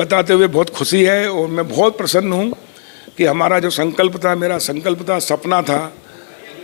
बताते हुए बहुत खुशी है और मैं बहुत प्रसन्न हूँ कि हमारा जो संकल्प था, मेरा संकल्प था, सपना था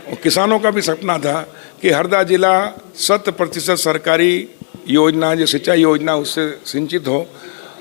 और किसानों का भी सपना था कि हरदा जिला 100% सरकारी योजना, जो सिंचाई योजना, उससे सिंचित हो।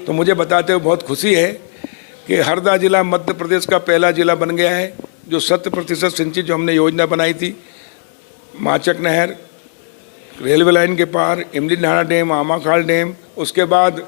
तो मुझे बताते हुए बहुत खुशी है कि हरदा जिला मध्य प्रदेश का पहला जिला बन गया है जो 100% सिंचित, जो हमने योजना बनाई थी, माचक नहर, रेलवे लाइन के पार, इमली नाला डैम, आमाखाल डैम, उसके बाद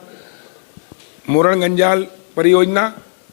मोरण गंजाल परियोजना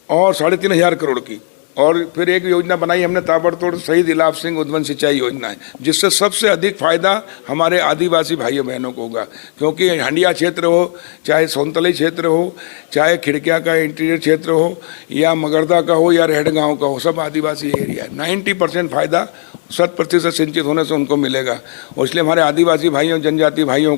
और 3,500 करोड़ की, और फिर एक योजना बनाई हमने ताबड़तोड़ शहीद इलाफ सिंह उद्वन सिंचाई योजना है, जिससे सबसे अधिक फायदा हमारे आदिवासी भाइयों बहनों को होगा। क्योंकि हंडिया क्षेत्र हो, चाहे सोनतली क्षेत्र हो, चाहे खिड़किया का इंटीरियर क्षेत्र हो, या मगरदा का हो, या रेहड़ गाँव का हो, सब आदिवासी एरिया। 90% फायदा 100% सिंचित होने से उनको मिलेगा। और इसलिए हमारे आदिवासी भाइयों, जनजाति भाइयों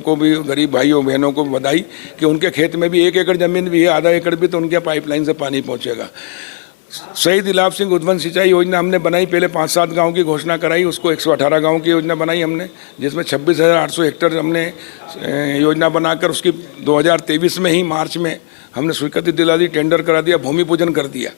को भी, गरीब भाइयों बहनों को बधाई कि उनके खेत में भी 1 एकड़ ज़मीन भी है, आधा एकड़ भी, तो उनके पाइपलाइन से पानी पहुँचेगा। शहीद इलाफ सिंह उद्वन सिंचाई योजना हमने बनाई, पहले 5-7 गांव की घोषणा कराई, उसको 118 गांव की योजना बनाई हमने, जिसमें 26,800 हेक्टेयर हमने योजना बनाकर उसकी 2023 में ही मार्च में हमने स्वीकृति दिला दी, टेंडर करा दिया, भूमि पूजन कर दिया,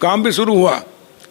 काम भी शुरू हुआ।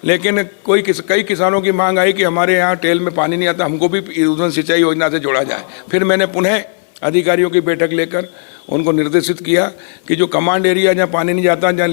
लेकिन कई किसानों की मांग आई कि हमारे यहाँ टेल में पानी नहीं आता, हमको भी उद्वन सिंचाई योजना से जोड़ा जाए। फिर मैंने पुनः अधिकारियों की बैठक लेकर उनको निर्देशित किया कि जो कमांड एरिया जहाँ पानी नहीं जाता, जहाँ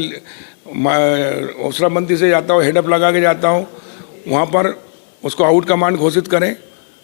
ओसराबंदी से जाता हो, हेडअप लगा के जाता हो, वहाँ पर उसको आउट कमांड घोषित करें।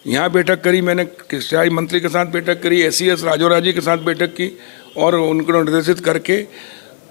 यहाँ बैठक करी मैंने, सिंचाई मंत्री के साथ बैठक करी, SES राजौरा जी के साथ बैठक की और उनको निर्देशित करके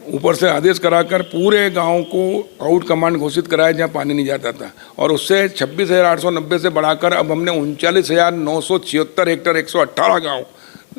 ऊपर से आदेश कराकर पूरे गांव को आउट कमांड घोषित कराया जहां पानी नहीं जाता था। और उससे 26,890 से बढ़ाकर अब हमने 39,976 हेक्टेयर 118 गांव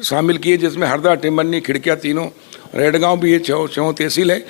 शामिल किए, जिसमें हरदा, टिमरनी, खिड़किया तीनों, रेड गांव भी ये 6 तहसील है।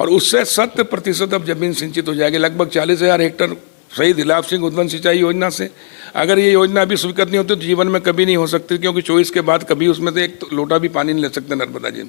और उससे 100% अब जमीन सिंचित हो जाएगी, लगभग 40,000 हेक्टेयर शहीद इलाफ सिंह उद्वन सिंचाई योजना से। अगर ये योजना अभी स्वीकृत नहीं होती तो जीवन में कभी नहीं हो सकती, क्योंकि 24 के बाद कभी उसमें से एक लोटा भी पानी नहीं ले सकते नर्मदा जी।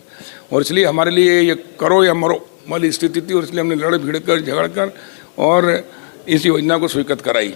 और इसलिए हमारे लिए ये करो या मरो वाली स्थिति थी, और इसलिए हमने लड़ भिड़ कर, झगड़ कर और इस योजना को स्वीकृत कराई।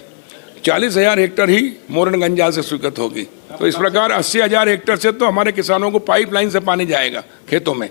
40,000 हेक्टेयर ही मोरण गंजाल से स्वीकृत होगी। तो इस प्रकार 80,000 हेक्टेयर से तो हमारे किसानों को पाइपलाइन से पानी जाएगा खेतों में,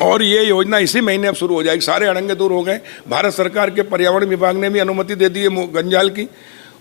और ये योजना इसी महीने अब शुरू हो जाएगी। सारे अड़ंगे दूर हो गए। भारत सरकार के पर्यावरण विभाग ने भी अनुमति दे दी है गंजाल की,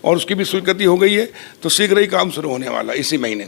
और उसकी भी स्वीकृति हो गई है, तो शीघ्र ही काम शुरू होने वाला इसी महीने।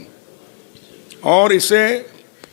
और इससे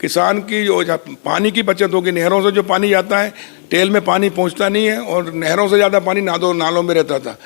किसान की जो पानी की बचत होगी। नहरों से जो पानी जाता है, टेल में पानी पहुंचता नहीं है, और नहरों से ज़्यादा पानी नालों में रहता था।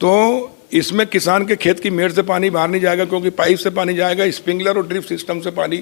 तो इसमें किसान के खेत की मेड़ से पानी बाहर नहीं जाएगा, क्योंकि पाइप से पानी जाएगा, स्प्रिंकलर और ड्रिप सिस्टम से पानी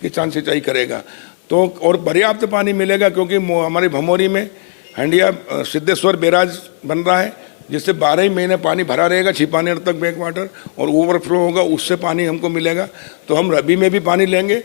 किसान सिंचाई करेगा। तो और पर्याप्त पानी मिलेगा, क्योंकि हमारी भमोरी में हंडिया सिद्धेश्वर बैराज बन रहा है, जिससे 12 ही महीने पानी भरा रहेगा, छिपानेर तक बैक वाटर, और ओवरफ्लो होगा, उससे पानी हमको मिलेगा। तो हम रबी में भी पानी लेंगे।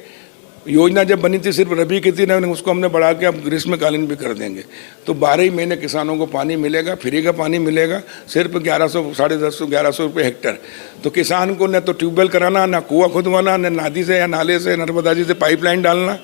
योजना जब बनी थी सिर्फ रबी की थी, उसको हमने बढ़ा के अब ग्रीष्मकालीन भी कर देंगे। तो 12 ही महीने किसानों को पानी मिलेगा, फ्री का पानी मिलेगा, सिर्फ 1100, 1150 रुपये हेक्टेयर। तो किसान को न तो ट्यूबवेल कराना, न कुआं खुदवाना, न नादी से या नाले से, नर्मदा जी से पाइपलाइन डालना,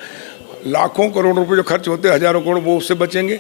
लाखों करोड़ रुपए जो खर्च होते हैं, हजारों करोड़, वो उससे बचेंगे।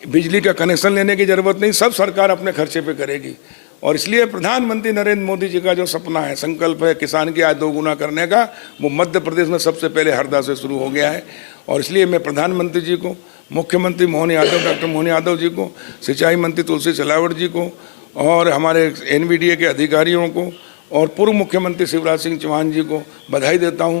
बिजली का कनेक्शन लेने की जरूरत नहीं, सब सरकार अपने खर्चे पे करेगी। और इसलिए प्रधानमंत्री नरेंद्र मोदी जी का जो सपना है, संकल्प है किसान की आय 2 गुना करने का, वो मध्य प्रदेश में सबसे पहले हरदा से शुरू हो गया है। और इसलिए मैं प्रधानमंत्री जी को, मुख्यमंत्री मोहन यादव, डॉक्टर मोहन यादव जी को, सिंचाई मंत्री तुलसी सिलावट जी को, और हमारे NVDA के अधिकारियों को, और पूर्व मुख्यमंत्री शिवराज सिंह चौहान जी को बधाई देता हूं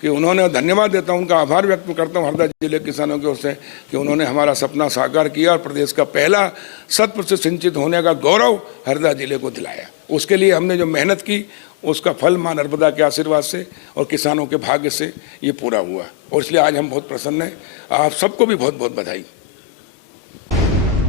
कि उन्होंने, धन्यवाद देता हूं, उनका आभार व्यक्त करता हूं हरदा जिले के किसानों की ओर से कि उन्होंने हमारा सपना साकार किया और प्रदेश का पहला 100% सिंचित होने का गौरव हरदा जिले को दिलाया। उसके लिए हमने जो मेहनत की, उसका फल मां नर्मदा के आशीर्वाद से और किसानों के भाग्य से ये पूरा हुआ, और इसलिए आज हम बहुत प्रसन्न हैं। आप सबको भी बहुत बहुत बधाई।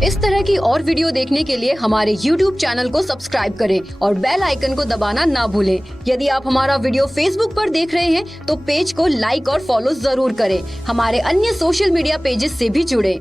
इस तरह की और वीडियो देखने के लिए हमारे YouTube चैनल को सब्सक्राइब करें और बेल आइकन को दबाना ना भूलें। यदि आप हमारा वीडियो Facebook पर देख रहे हैं तो पेज को लाइक और फॉलो जरूर करें। हमारे अन्य सोशल मीडिया पेजेस से भी जुड़ें।